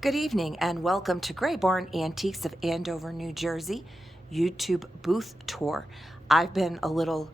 Good evening and welcome to Gray Barn Antiques of Andover, New Jersey YouTube booth tour. I've been a little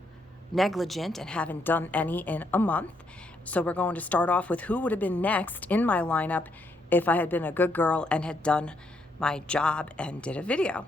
negligent and haven't done any in a month, so we're going to start off with who would have been next in my lineup if I had been a good girl and had done my job and did a video.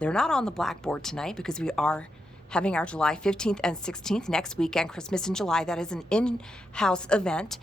They're not on the blackboard tonight because we are having our July 15th and 16th next weekend, Christmas in July. That is an in-house event.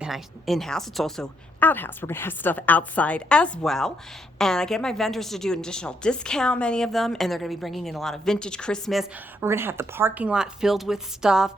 And in-house, it's also outhouse. We're gonna have stuff outside as well. And I get my vendors to do an additional discount, many of them, and they're gonna be bringing in a lot of vintage Christmas. We're gonna have the parking lot filled with stuff,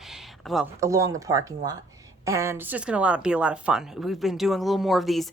well, along the parking lot. And it's just gonna be a lot of fun. We've been doing a little more of these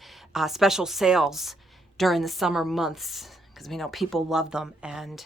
special sales during the summer months because we know people love them, and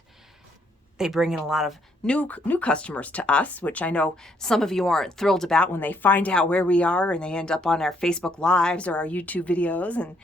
they bring in a lot of new customers to us, which I know some of you aren't thrilled about when they find out where we are and they end up on our Facebook Lives or our YouTube videos and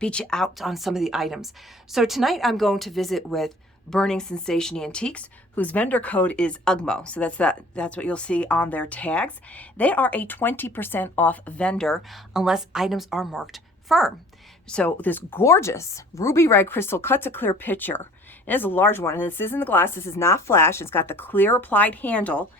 beat you out on some of the items. So tonight I'm going to visit with Burning Sensation Antiques, whose vendor code is UGMO. So that's what you'll see on their tags. They are a 20% off vendor unless items are marked firm. So this gorgeous ruby red crystal cut to clear pitcher. It is a large one, and this is in the glass. This is not flash. It's got the clear applied handle,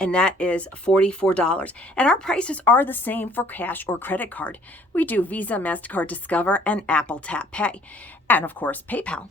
and that is $44. And our prices are the same for cash or credit card. We do Visa, MasterCard, Discover, and Apple Tap Pay, and of course PayPal.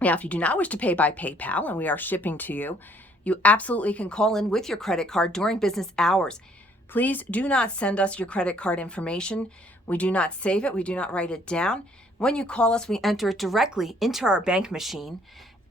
Now, if you do not wish to pay by PayPal and we are shipping to you, you absolutely can call in with your credit card during business hours. Please do not send us your credit card information. We do not save it. We do not write it down. When you call us, we enter it directly into our bank machine,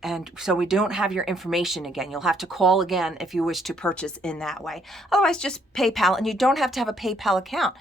and so we don't have your information again. You'll have to call again if you wish to purchase in that way. Otherwise, just PayPal, and you don't have to have a PayPal account.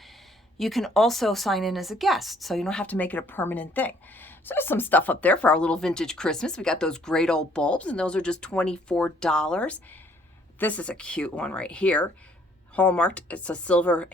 You can also sign in as a guest, so you don't have to make it a permanent thing. So there's some stuff up there for our little vintage Christmas. We got those great old bulbs, and those are just $24. This is a cute one right here. Hallmarked. It's a silver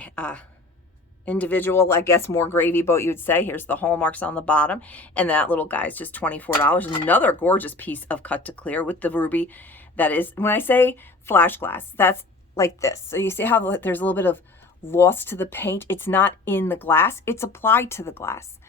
individual, I guess more gravy boat you'd say. Here's the hallmarks on the bottom, and that little guy is just $24. Another gorgeous piece of cut to clear with the ruby. That is, when I say flash glass, that's like this. So you see how there's a little bit of loss to the paint. It's not in the glass, it's applied to the glass.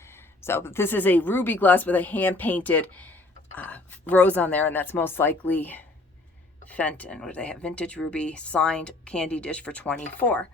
So this is a ruby glass with a hand painted rose on there, and that's most likely Fenton, where they have vintage ruby signed candy dish for $24.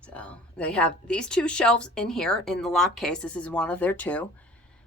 So they have these two shelves in here in the lock case. This is one of their two.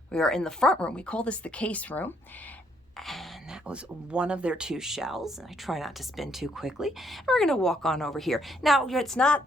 We are in the front room. We call this the case room. And that was one of their two shelves. And I try not to spin too quickly. And we're going to walk on over here. Now, it's not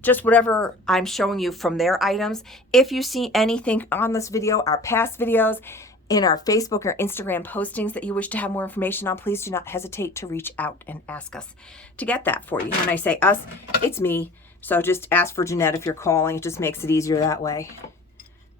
just whatever I'm showing you from their items. If you see anything on this video, our past videos, in our Facebook or Instagram postings that you wish to have more information on, please do not hesitate to reach out and ask us to get that for you. When I say us, it's me. So just ask for Jeanette if you're calling. It just makes it easier that way.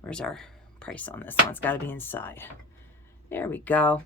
Where's our price on this one? It's got to be inside. There we go.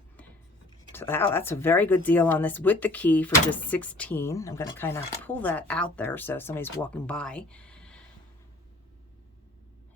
So that's a very good deal on this with the key for just $16. I'm going to kind of pull that out there so somebody's walking by.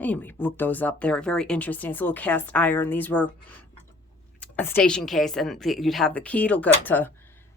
Anyway, look those up. They're very interesting. It's a little cast iron. These were a station case, and you'd have the key to go to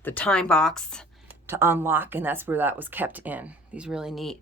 the time box to unlock, and that's where that was kept in. These really neat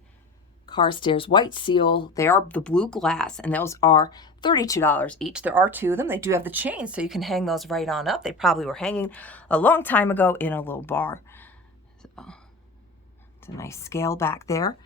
car stairs, white seal. They are the blue glass, and those are $32 each. There are two of them. They do have the chain, so you can hang those right on up. They probably were hanging a long time ago in a little bar. So it's a nice scale back there.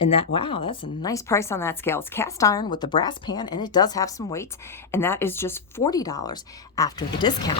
And that, wow, that's a nice price on that scale. It's cast iron with the brass pan, and it does have some weights, and that is just $40 after the discount.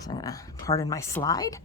So I'm gonna pardon my slide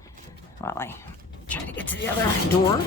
while I try to get to the other door.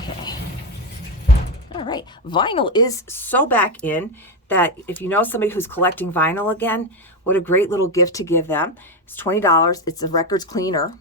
Okay. All right. Vinyl is so back in that if you know somebody who's collecting vinyl again, what a great little gift to give them. It's $20. It's a records cleaner.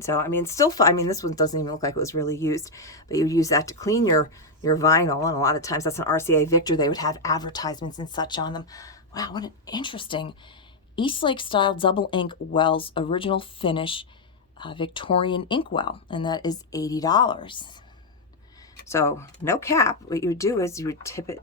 So, I mean, it's still fun. I mean, this one doesn't even look like it was really used, but you would use that to clean your vinyl. And a lot of times that's an RCA Victor. They would have advertisements and such on them. Wow, what an interesting Eastlake style double ink Wells original finish Victorian inkwell, and that is $80. So no cap. What you would do is you would tip it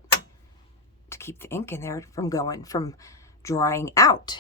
to keep the ink in there from drying out.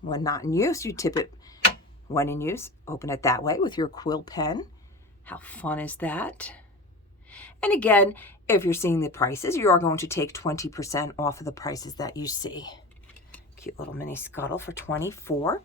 When not in use, you tip it when in use. Open it that way with your quill pen. How fun is that? And again, if you're seeing the prices, you are going to take 20% off of the prices that you see. Cute little mini scuttle for $24.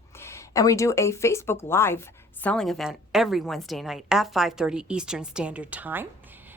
And we do a Facebook Live selling event every Wednesday night at 5:30 Eastern Standard Time.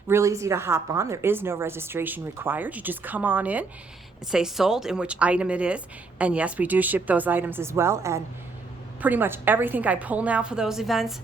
Really easy to hop on. There is no registration required. You just come on in and say sold and which item it is. And yes, we do ship those items as well. And pretty much everything I pull now for those events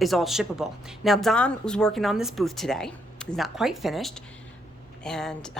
is all shippable. Now, Don was working on this booth today. He's not quite finished. And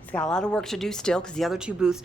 he's got a lot of work to do still because the other two booths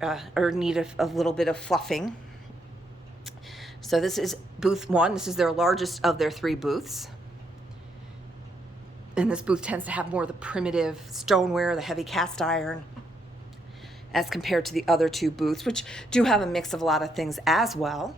are in need of a little bit of fluffing. So this is booth 1. This is their largest of their 3 booths. And this booth tends to have more of the primitive stoneware, the heavy cast iron, as compared to the other 2 booths, which do have a mix of a lot of things as well.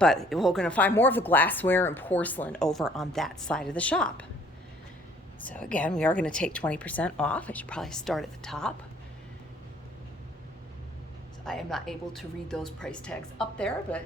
But we're going to find more of the glassware and porcelain over on that side of the shop. So again, we are going to take 20% off. I should probably start at the top. So I am not able to read those price tags up there, but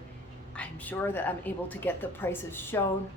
I'm sure that I'm able to get the prices shown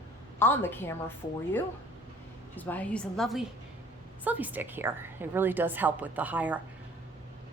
on the camera for you, which is why I use a lovely selfie stick here. It really does help with the higher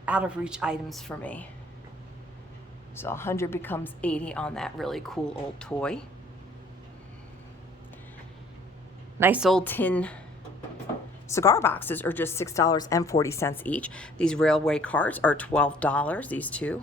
out of reach items for me. So 100 becomes 80 on that really cool old toy. Nice old tin cigar boxes are just $6.40 each. These railway carts are $12, these 2.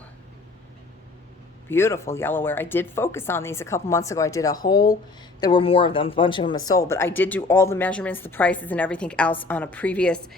Beautiful yellowware. I did focus on these a couple months ago. I did a whole, there were more of them, a bunch of them are sold, but I did do all the measurements, the prices, and everything else on a previous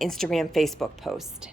Instagram, Facebook post.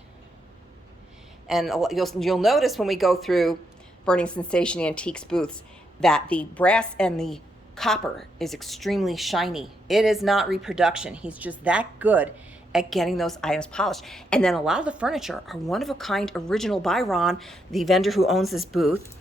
And you'll notice when we go through Burning Sensation Antiques booths that the brass and the copper is extremely shiny. It is not reproduction. He's just that good at getting those items polished. And then a lot of the furniture are one-of-a-kind original by Ron, the vendor who owns this booth.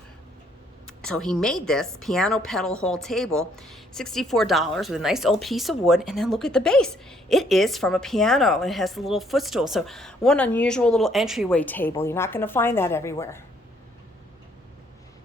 So he made this piano pedal hall table, $64 with a nice old piece of wood. And then look at the base. It is from a piano and it has a little footstool. So one unusual little entryway table. You're not going to find that everywhere.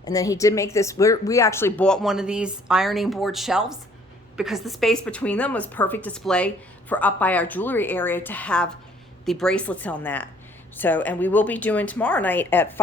And then he did make this, we actually bought one of these ironing board shelves because the space between them was perfect display for up by our jewelry area to have the bracelets on that. So, and we will be doing tomorrow night at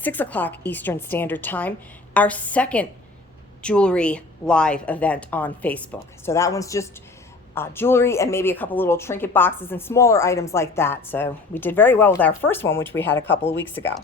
6 o'clock Eastern Standard Time, our second jewelry live event on Facebook. So that one's just jewelry and maybe a couple little trinket boxes and smaller items like that. So we did very well with our first one, which we had a couple of weeks ago.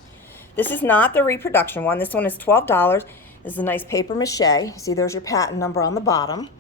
This is not the reproduction one. This one is $12. This is a nice paper mache. See, there's your patent number on the bottom.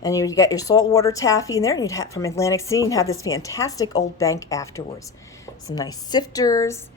And you get your saltwater taffy in there. And you'd have, from Atlantic City, and have this fantastic old bank afterwards. Some nice sifters.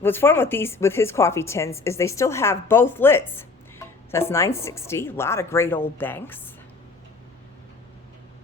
What's fun with these, with his coffee tins, is they still have both lids. So that's $9.60. A lot of great old banks.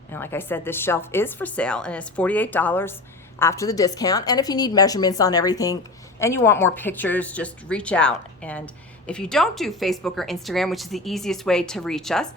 And like I said, this shelf is for sale, and it's $48 after the discount. And if you need measurements on everything and you want more pictures, just reach out. And if you don't do Facebook or Instagram, which is the easiest way to reach us,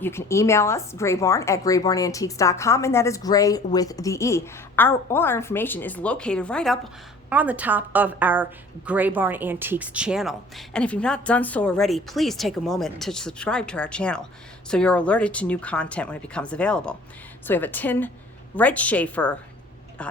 you can email us, graybarn@graybarnantiques.com, and that is gray with the E. All our information is located right up on the top of our Gray Barn Antiques channel. And if you've not done so already, please take a moment to subscribe to our channel so you're alerted to new content when it becomes available. So we have a tin red Schaefer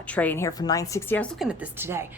tray in here for $9.60. I was looking at this today.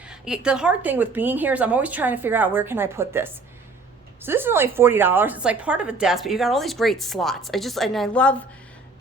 The hard thing with being here is I'm always trying to figure out where can I put this. So this is only $40. It's like part of a desk, but you got all these great slots. I love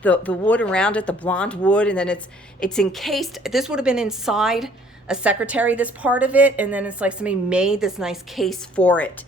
the wood around it, the blonde wood, and then it's encased. This would have been inside a secretary, this part of it, and then it's like somebody made this nice case for it.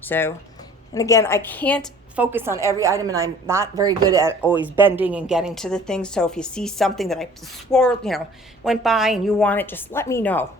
So, and again, I can't focus on every item, and I'm not very good at always bending and getting to the things. So if you see something that I swore, went by and you want it, just let me know.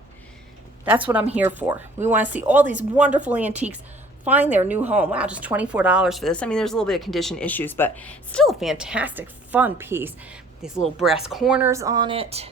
That's what I'm here for. We want to see all these wonderful antiques find their new home. Wow, just $24 for this. I mean, there's a little bit of condition issues, but still a fantastic, fun piece. These little brass corners on it.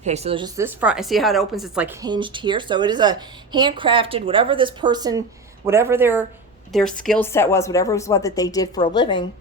Okay, so there's just this front. See how it opens? It's like hinged here. So it is a handcrafted, whatever this person, whatever their skill set was, whatever was what that they did for a living,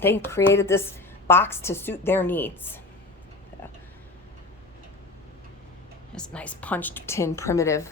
they created this box to suit their needs. This nice punched tin primitive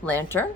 lantern.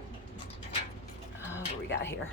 What do we got here?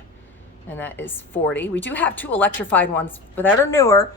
And that is $40. We do have two electrified ones that are newer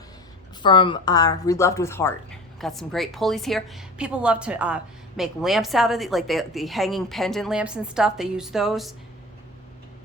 from Reloved with Heart. Got some great pulleys here. People love to make lamps out of the, like the hanging pendant lamps and stuff. They use those.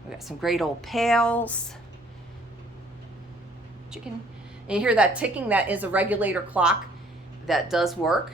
We got some great old pails. Chicken. And you hear that ticking? That is a regulator clock that does work.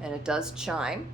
And it does chime.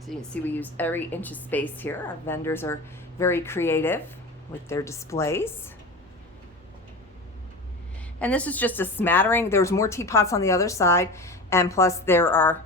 So you can see we use every inch of space here. Our vendors are very creative with their displays. And this is just a smattering. There's more teapots on the other side. And plus there are,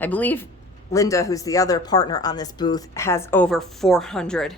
I believe Linda, who's the other partner on this booth, has over 400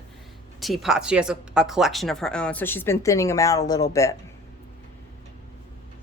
teapots. She has a collection of her own. So she's been thinning them out a little bit.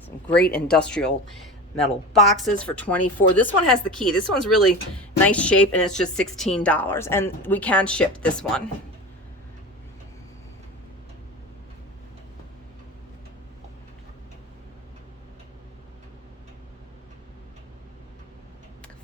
Some great industrial metal boxes for $24. This one has the key. This one's really nice shape and it's just $16. And we can ship this one.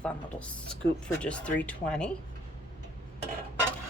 Fun little scoop for just $3.20.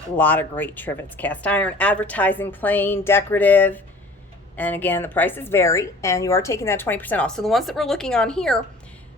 A lot of great trivets. Cast iron, advertising, plain, decorative. And again, the prices vary, and you are taking that 20% off. So the ones that we're looking on here,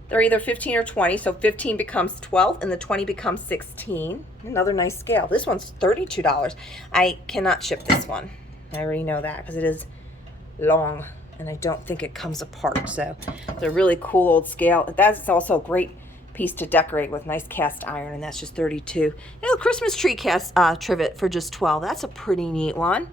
they're either 15 or 20. So 15 becomes 12, and the 20 becomes 16. Another nice scale. This one's $32. I cannot ship this one. I already know that because it is long, and I don't think it comes apart. So it's a really cool old scale. That's also a great piece to decorate with nice cast iron, and that's just $32. And a Christmas tree cast trivet for just $12. That's a pretty neat one.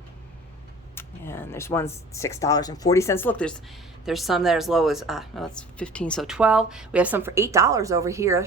And there's one's $6.40. Look, there's some that are as low as it's 15, so 12. We have some for $8 over here.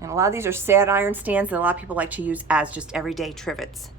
And a lot of these are sad iron stands that a lot of people like to use as just everyday trivets.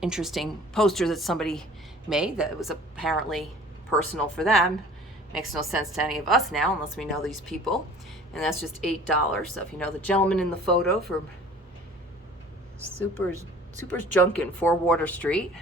Interesting poster that somebody made that was apparently personal for them. Makes no sense to any of us now unless we know these people. And that's just $8. So if you know the gentleman in the photo from Super's Junkin', 4 Water Street.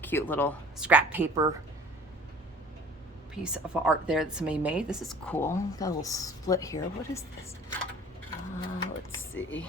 Cute little scrap paper piece of art there that somebody made. This is cool. Got a little split here. What is this? Let's see.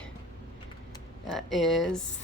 That is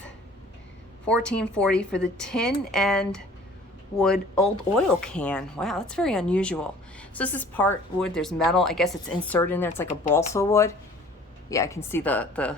$14.40 for the tin and wood old oil can. Wow, that's very unusual. So this is part wood. There's metal. I guess it's inserted in there. It's like a balsa wood. Yeah, I can see the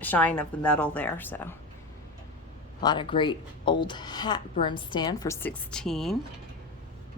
shine of the metal there. So a lot of great old hat brim stand for $16.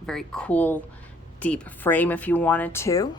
Very cool deep frame if you wanted to.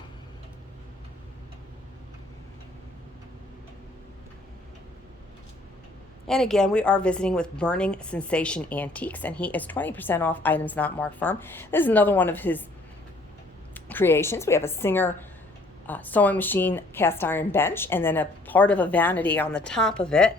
And again, we are visiting with Burning Sensation Antiques, and he is 20% off items not marked firm. This is another one of his creations. We have a Singer sewing machine cast iron bench, and then a part of a vanity on the top of it.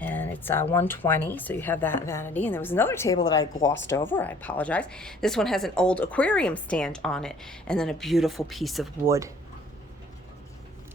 And it's $120, so you have that vanity. And there was another table that I glossed over. I apologize. This one has an old aquarium stand on it, and then a beautiful piece of wood.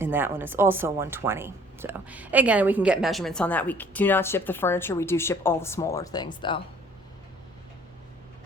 And that one is also $120. So again, we can get measurements on that. We do not ship the furniture. We do ship all the smaller things though.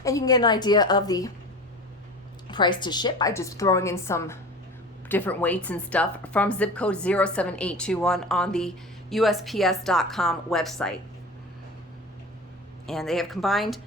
And you can get an idea of the price to ship by just throwing in some different weights and stuff from zip code 07821 on the USPS.com website. And they have combined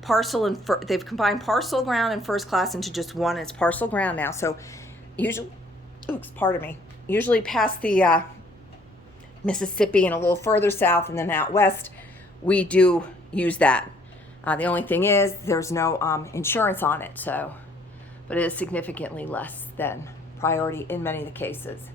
parcel ground and first class into just one. It's parcel ground now. So usually, usually past the Mississippi and a little further south and then out west, we do use that. The only thing is there's no insurance on it, so, but it is significantly less than priority in many of the cases.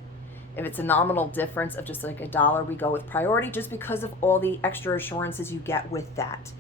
If it's a nominal difference of just like $1, we go with priority just because of all the extra assurances you get with that.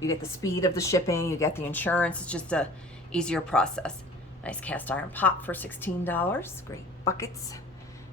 You get the speed of the shipping, you get the insurance, it's just a easier process. Nice cast iron pot for $16, great buckets.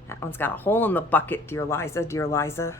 That one's got a hole in the bucket, dear Liza, dear Liza.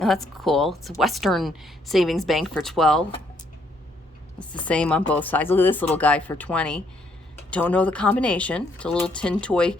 Oh, that's cool. It's a Western Savings Bank for $12. It's the same on both sides. Look at this little guy for $20. Don't know the combination. It's a little tin toy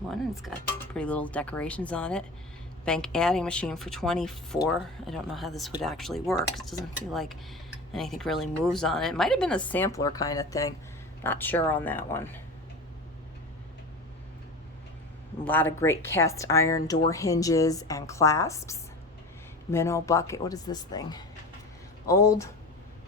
one, and it's got pretty little decorations on it. Bank adding machine for $24. I don't know how this would actually work. It doesn't feel like anything really moves on it. It might have been a sampler kind of thing. Not sure on that one. A lot of great cast iron door hinges and clasps. Minnow bucket. What is this thing? Old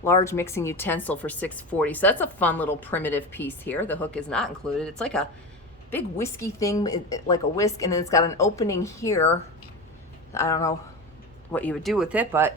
large mixing utensil for $6.40. So that's a fun little primitive piece here. The hook is not included. It's like a big whiskey thing, like a whisk, and then it's got an opening here. I don't know what you would do with it, but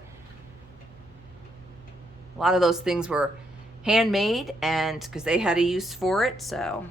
a lot of those things were handmade, and because they had a use for it, so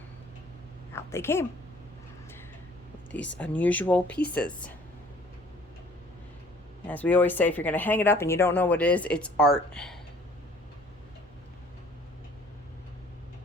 out they came with these unusual pieces. As we always say, if you're going to hang it up and you don't know what it is, it's art.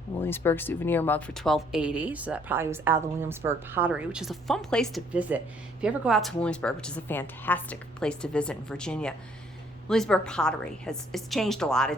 Williamsburg souvenir mug for $12.80. So that probably was out of the Williamsburg Pottery, which is a fun place to visit. If you ever go out to Williamsburg, which is a fantastic place to visit in Virginia, Williamsburg Pottery it's changed a lot.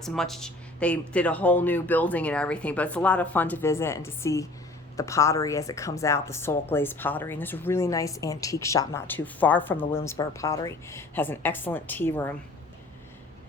They did a whole new building and everything, but it's a lot of fun to visit and to see the pottery as it comes out, the salt glazed pottery. And there's a really nice antique shop not too far from the Williamsburg Pottery. It has an excellent tea room.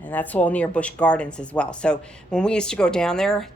And that's all near Busch Gardens as well. So when we used to go down there,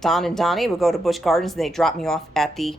Don and Donnie would go to Busch Gardens, and they dropped me off at the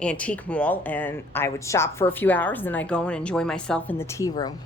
antique mall, and I would shop for a few hours, and then I'd go and enjoy myself in the tea room.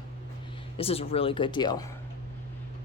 This is a really good deal.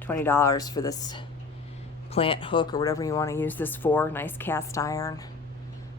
$20 for this plant hook or whatever you want to use this for. Nice cast iron.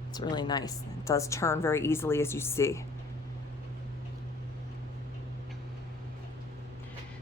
It's really nice. It does turn very easily, as you see.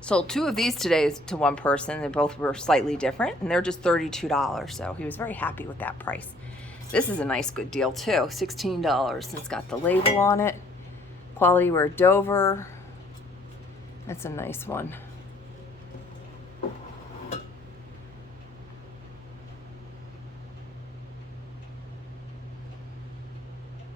Sold two of these today to one person. They both were slightly different, and they're just $32, so he was very happy with that price. This is a nice good deal too, $16. It's got the label on it. Quality wear Dover. That's a nice one.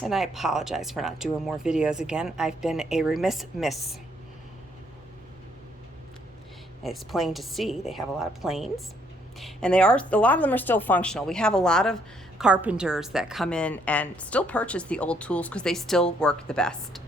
And I apologize for not doing more videos again. I've been a remiss miss. It's plain to see. They have a lot of planes. And a lot of them are still functional. We have a lot of carpenters that come in and still purchase the old tools because they still work the best.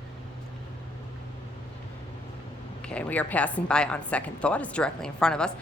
Okay, we are passing by on Second Thought. It's directly in front of us.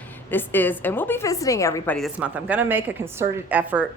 And we'll be visiting everybody this month. I'm going to make a concerted effort.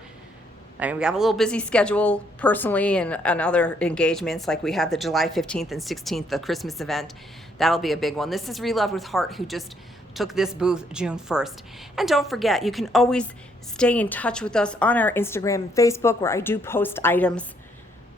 I mean, we have a little busy schedule personally and other engagements, like we have the July 15th and 16th, the Christmas event. That'll be a big one. This is Relove with Heart, who just took this booth June 1st. And don't forget, you can always stay in touch with us on our Instagram and Facebook, where I do post items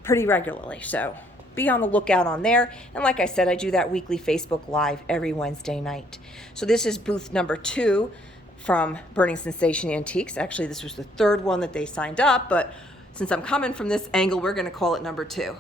pretty regularly. So be on the lookout on there. And like I said, I do that weekly Facebook Live every Wednesday night. So this is booth number 2 from Burning Sensation Antiques. Actually, this was the 3rd one that they signed up, but since I'm coming from this angle, we're going to call it number 2.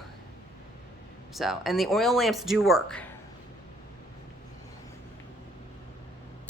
So, and the oil lamps do work.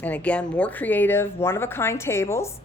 And again, more creative, one-of-a-kind tables,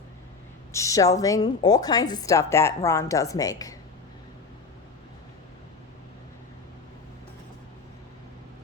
shelving, all kinds of stuff that Ron does make.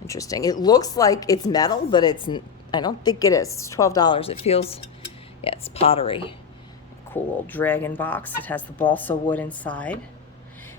Interesting. It looks like it's metal, but I don't think it is. It's $12. It feels, yeah, it's pottery. Cool old dragon box. It has the balsa wood inside.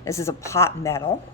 This is a pot metal,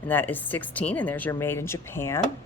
and that is $16, and there's your Made in Japan.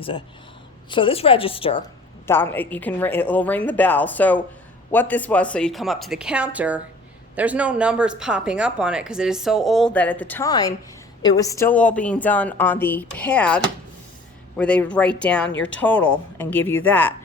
So this register, it'll ring the bell. So what this was, so you come up to the counter, there's no numbers popping up on it because it is so old that at the time it was still all being done on the pad where they would write down your total and give you that.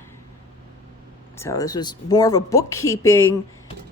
So this was more of a bookkeeping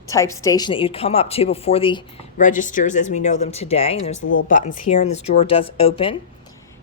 type station that you'd come up to before the registers as we know them today. And there's the little buttons here, and this drawer does open,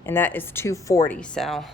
and that is $2.40. So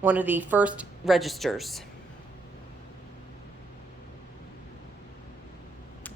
one of the first registers.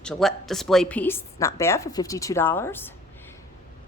Gillette display piece, not bad for $52. A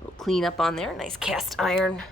little clean up on there, nice cast iron.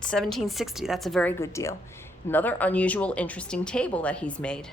$17.60, that's a very good deal. Another unusual, interesting table that he's made.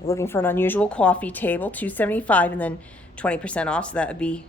You're looking for an unusual coffee table, $275, and then 20% off, so that would be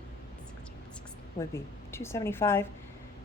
$275.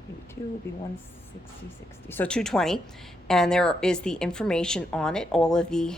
Maybe 2 would be 160, 60. So $220, and there is the information on it, all of the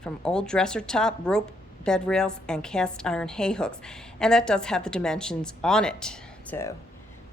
from old dresser top, rope bed rails, and cast iron hay hooks, and that does have the dimensions on it. So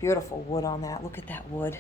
Beautiful wood on that. Look at that wood.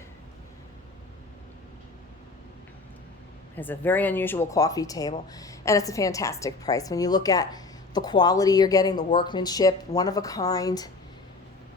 It's a very unusual coffee table, and it's a fantastic price. When you look at the quality you're getting, the workmanship, one of a kind.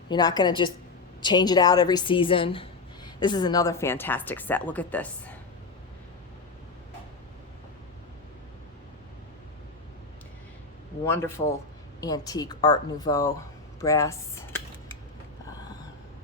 You're not going to just change it out every season. This is another fantastic set. Look at this. Wonderful antique Art Nouveau brass.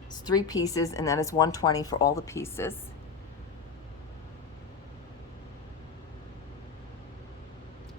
It's 3 pieces, and that is $120 for all the pieces.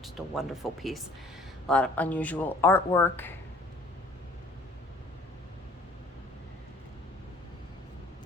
Just a wonderful piece. A lot of unusual artwork.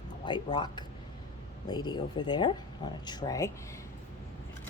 The white rock lady over there on a tray.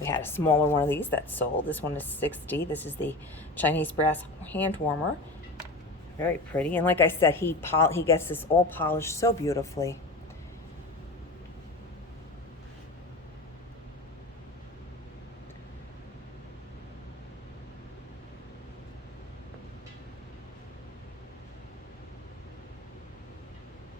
We had a smaller one of these that sold. This one is $60. This is the Chinese brass hand warmer. Very pretty. And like I said, he gets this all polished so beautifully.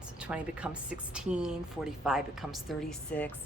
So 20 becomes 16, 45 becomes 36,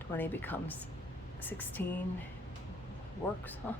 20 becomes 16, works, huh?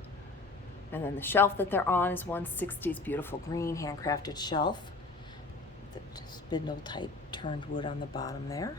And then the shelf that they're on is 160. It's beautiful green handcrafted shelf. The spindle type turned wood on the bottom there.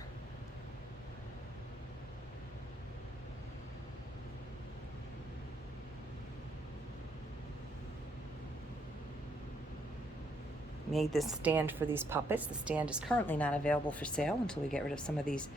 Made this stand for these puppets. The stand is currently not available for sale until we get rid of some of these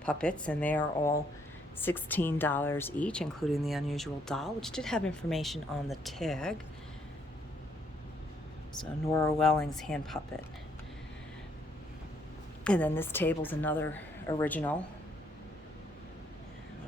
puppets, and they are all $16 each, including the unusual doll, which did have information on the tag. So Nora Welling's hand puppet. And then this table's another original.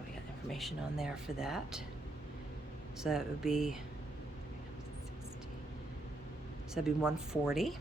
We got information on there for that. So that would be, so that'd be $140.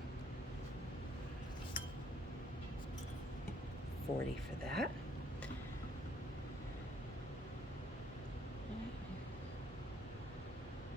$40 for that.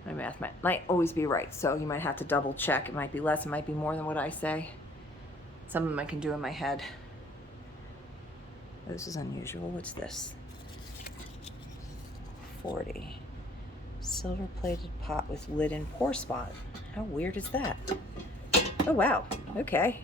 My math might always be right, so you might have to double check. It might be less, it might be more than what I say. Some of them I can do in my head. This is unusual. What's this? 40. Silver plated pot with lid and pour spot. How weird is that? Oh wow, okay.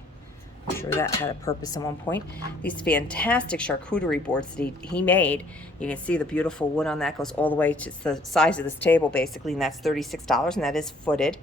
I'm sure that had a purpose at one point. These fantastic charcuterie boards that he made. You can see the beautiful wood on that goes all the way to the size of this table basically, and that's $36, and that is footed.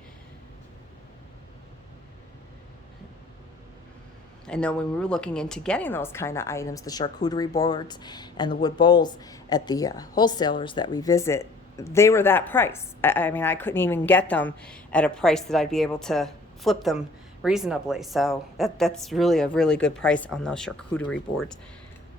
And then when we were looking into getting those kind of items, the charcuterie boards and the wood bowls at the wholesalers that we visit, they were that price. I mean, I couldn't even get them at a price that I'd be able to flip them reasonably. So that's really a really good price on those charcuterie boards.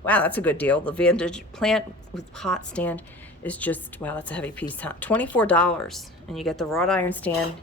Wow, that's a good deal. The Vantage plant with pot stand is just, wow, that's a heavy piece, huh? $24. And you get the wrought iron stand,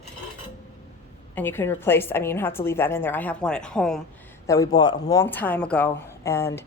and you can replace, I mean, you don't have to leave that in there. I have one at home that we bought a long time ago, and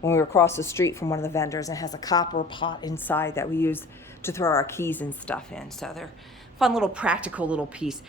when we were across the street from one of the vendors, it has a copper pot inside that we use to throw our keys and stuff in. So they're fun little practical little piece.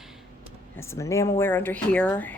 Has some enamelware under here,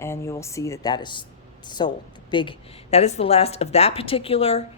and you will see that that is sold. Big. That is the last of that particular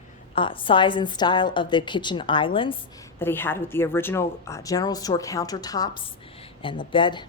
size and style of the kitchen islands that he had with the original general store countertops and the bed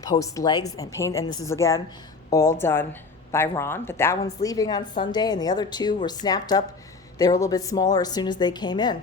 post legs and paint. And this is again all done by Ron, but that one's leaving on Sunday, and the other two were snapped up. They were a little bit smaller as soon as they came in.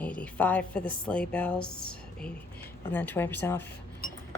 $85 for the sleigh bells, 80, and then 20% off.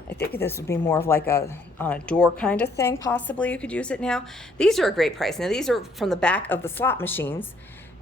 I think this would be more of like on a door kind of thing, possibly. You could use it now. These are a great price. Now, these are from the back of the slot machines,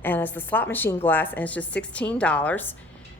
and it's the slot machine glass, and it's just $16,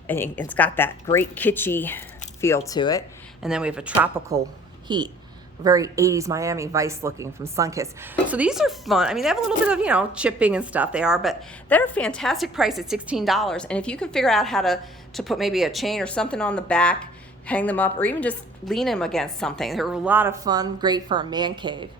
and it's got that great kitschy feel to it. And then we have a tropical heat, very 80s Miami Vice looking from Sunkist. So these are fun. I mean, they have a little bit of, you know, chipping and stuff, they are, but they're a fantastic price at $16. And if you can figure out how to put maybe a chain or something on the back, hang them up, or even just lean them against something, they're a lot of fun, great for a man cave.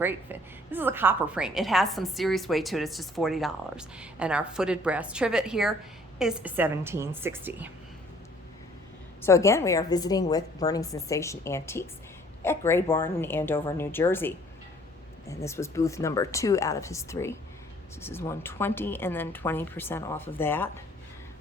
great fit. This is a copper frame. It has some serious weight to it. It's just $40. And our footed brass trivet here is $17.60. So again, we are visiting with Burning Sensation Antiques at Gray Barn in Andover, New Jersey. And this was booth number 2 out of his 3. So this is 120 and then 20% off of that.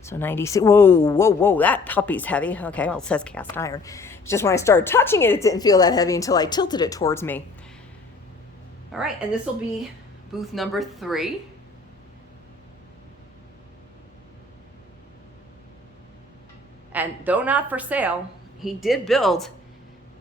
So 96. Whoa, that puppy's heavy. Okay, well, it says cast iron. It's just when I started touching it, it didn't feel that heavy until I tilted it towards me. All right, and this will be booth number 3. And though not for sale, he did build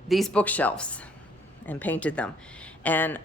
these bookshelves and painted them. And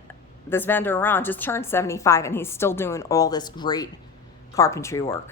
this vendor Ron just turned 75 and he's still doing all this great carpentry work.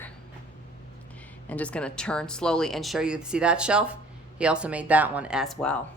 And just gonna turn slowly and show you, see that shelf? He also made that one as well.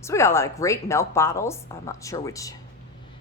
So we got a lot of great milk bottles. I'm not sure which.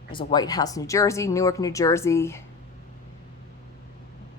There's a White House, New Jersey, Newark, New Jersey,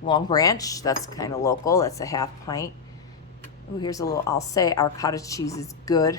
Long Branch, that's kind of local, that's a half pint. Oh, here's a little, I'll say our cottage cheese is good.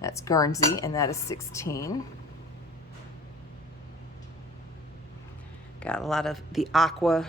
That's Guernsey, and that is 16. Got a lot of the Aqua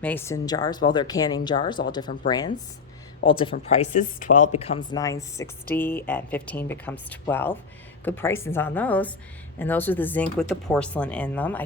Mason jars. Well, they're canning jars, all different brands, all different prices. 12 becomes $9.60 and 15 becomes $12. Good prices on those. And those are the zinc with the porcelain in them.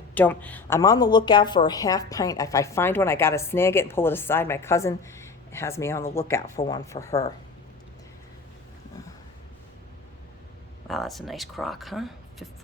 I'm on the lookout for a half pint. If I find one, I got to snag it and pull it aside. My cousin has me on the lookout for one for her. Wow, that's a nice crock, huh?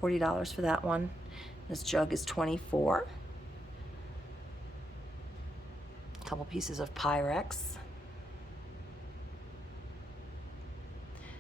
$40 for that one. This jug is $24. A couple pieces of Pyrex.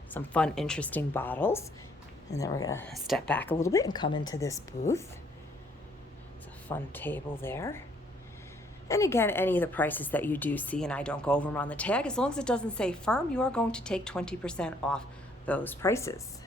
Some fun, interesting bottles. And then we're gonna step back a little bit and come into this booth. It's a fun table there. And again, any of the prices that you do see, and I don't go over them on the tag, as long as it doesn't say firm, you are going to take 20% off those prices.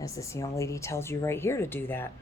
As this young lady tells you right here to do that.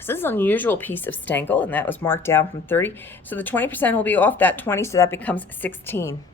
So this is an unusual piece of Stengel, and that was marked down from 30. So the 20% will be off that 20, so that becomes 16.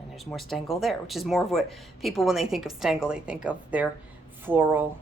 And there's more Stengel there, which is more of what people, when they think of Stengel, they think of their floral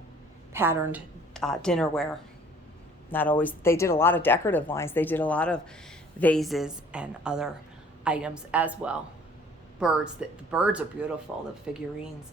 patterned dinnerware. Not always. They did a lot of decorative lines. They did a lot of vases and other items as well. Birds. The birds are beautiful. The figurines.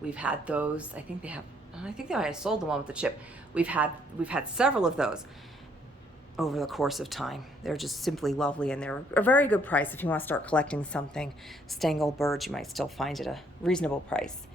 We've had those. I think they might have sold the one with the chip. We've had several of those over the course of time. They're just simply lovely, and they're a very good price. If you want to start collecting something, Stengel birds, you might still find it a reasonable price.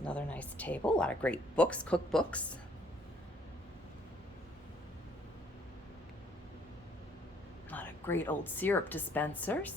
Another nice table. A lot of great books, cookbooks. A lot of great old syrup dispensers.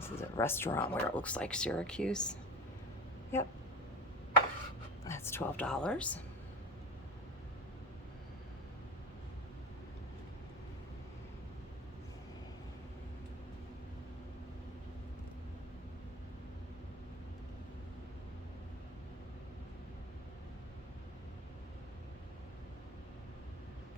This is a restaurant where it looks like Syracuse. Yep. That's $12.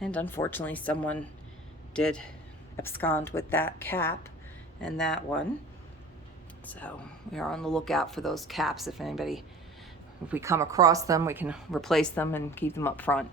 And unfortunately, someone did abscond with that cap and that one. So we are on the lookout for those caps. If we come across them, we can replace them and keep them up front.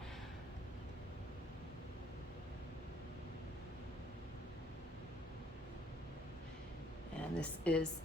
And this is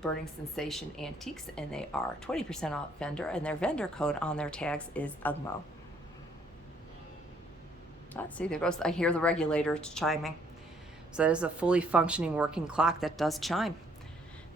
Burning Sensation Antiques, and they are 20% off vendor, and their vendor code on their tags is UGMO. Let's see, there goes, I hear the regulator, it's chiming. So that is a fully functioning working clock that does chime.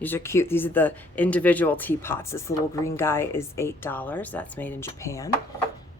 These are cute. These are the individual teapots. This little green guy is $8. That's made in Japan.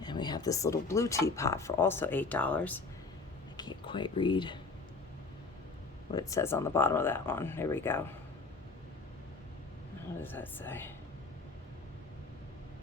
And we have this little blue teapot for also $8. I can't quite read what it says on the bottom of that one. There we go. What does that say?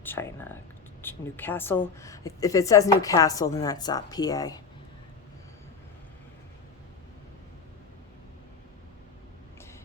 China, Newcastle. If it says Newcastle, then that's PA.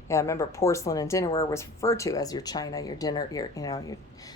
Yeah, I remember porcelain and dinnerware was referred to as your china, your dinner,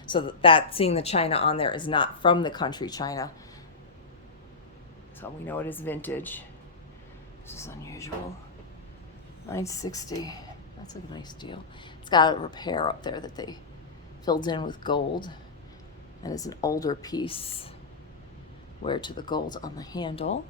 so that seeing the china on there is not from the country China. So we know it is vintage. This is unusual. $9.60. That's a nice deal. It's got a repair up there that they filled in with gold, and is an older piece. Wear to the gold on the handle.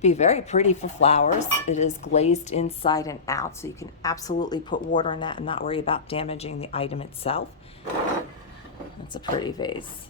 Be very pretty for flowers. It is glazed inside and out, so you can absolutely put water in that and not worry about damaging the item itself. That's a pretty vase.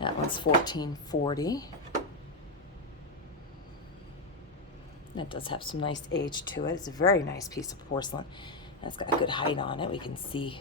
That one's $14.40. That does have some nice age to it. It's a very nice piece of porcelain. That's got a good height on it. We can see,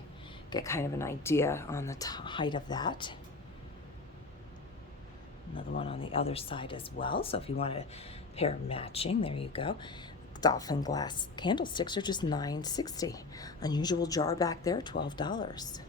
get kind of an idea on the height of that. Another one on the other side as well. So if you want a pair matching, there you go. Dolphin glass candlesticks are just $9.60. Unusual jar back there, $12.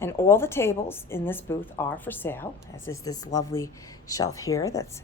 And all the tables in this booth are for sale, as is this lovely shelf here that's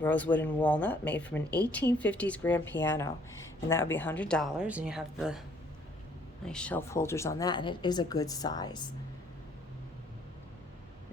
rosewood and walnut, made from an 1850s grand piano, and that would be $100. And you have the nice shelf holders on that, and it is a good size.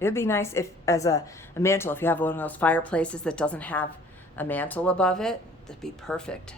It would be nice if, as a mantle, if you have one of those fireplaces that doesn't have a mantle above it, that'd be perfect.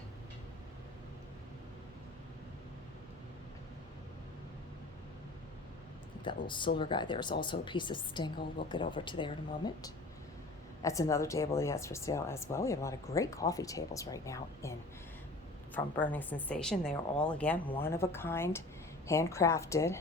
That little silver guy there is also a piece of Stingle. We'll get over to there in a moment. That's another table that he has for sale as well. We have a lot of great coffee tables right now from Burning Sensation. They are all, again, one of a kind, handcrafted,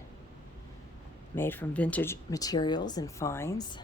made from vintage materials and finds.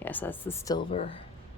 Yes, that's the silver,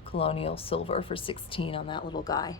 colonial silver for $16 on that little guy.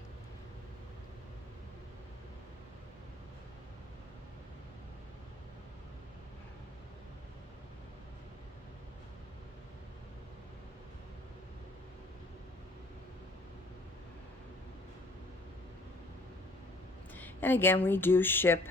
And again, we do ship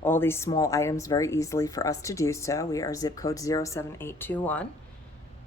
all these small items very easily for us to do so. We are zip code 07821.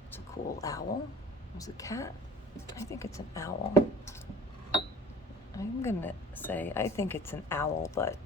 It's a cool owl. There's a cat. I think it's an owl. I'm gonna say I think it's an owl, but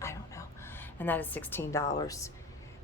I don't know. And that is $16.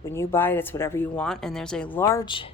When you buy it, it's whatever you want. And there's a large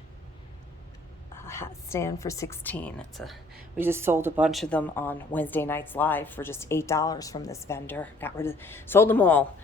hat stand for $16. We just sold a bunch of them on Wednesday Nights Live for just $8 from this vendor. Sold them all.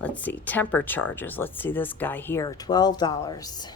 Let's see, temper charges. Let's see this guy here, $12.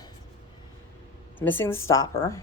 Missing the stopper.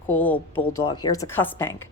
Cool little bulldog here. It's a cuss bank.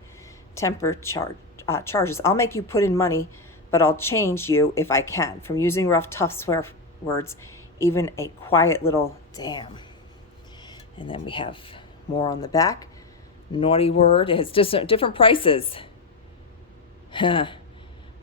Temper charges. I'll make you put in money, but I'll change you if I can. From using rough, tough swear words, even a quiet little damn. And then we have more on the back. Naughty word. It has different prices. For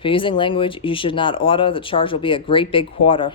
using language you should not order, the charge will be a great big quarter.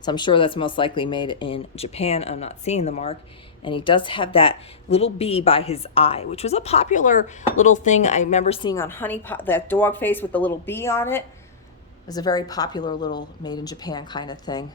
So I'm sure that's most likely made in Japan. I'm not seeing the mark. And he does have that little bee by his eye, which was a popular little thing I remember seeing on Honey Pot, that dog face with the little bee on it. It was a very popular little made in Japan kind of thing.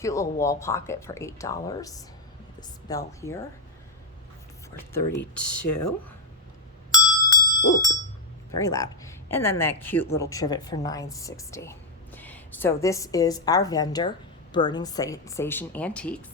Cute little wall pocket for $8. This bell here for $32. Ooh, very loud. And then that cute little trivet for $9.60. So this is our vendor, Burning Sensation Antiques.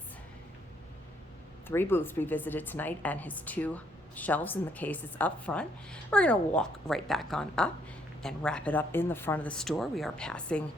3 booths we visited tonight and his 2 shelves and the cases up front. We're gonna walk right back on up and wrap it up in the front of the store. We are passing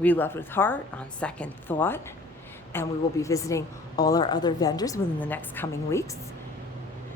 Relove with Heart on Second Thought, and we will be visiting all our other vendors within the next coming weeks.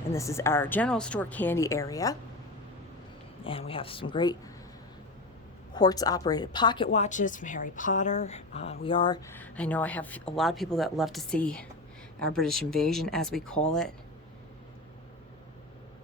And this is our general store candy area. And we have some great quartz operated pocket watches from Harry Potter. I know I have a lot of people that love to see our British invasion, as we call it.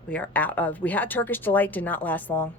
We had Turkish Delight, did not last long.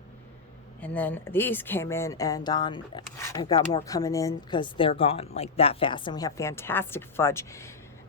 And then these came in, and I've got more coming in because they're gone like that fast. And we have fantastic fudge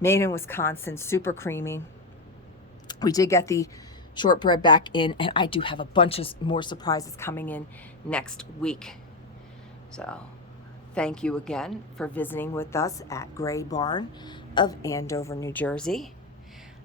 made in Wisconsin, super creamy. We did get the shortbread back in, and I do have a bunch of more surprises coming in next week. So thank you again for visiting with us at Gray Barn of Andover, New Jersey.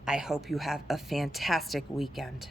I hope you have a fantastic weekend.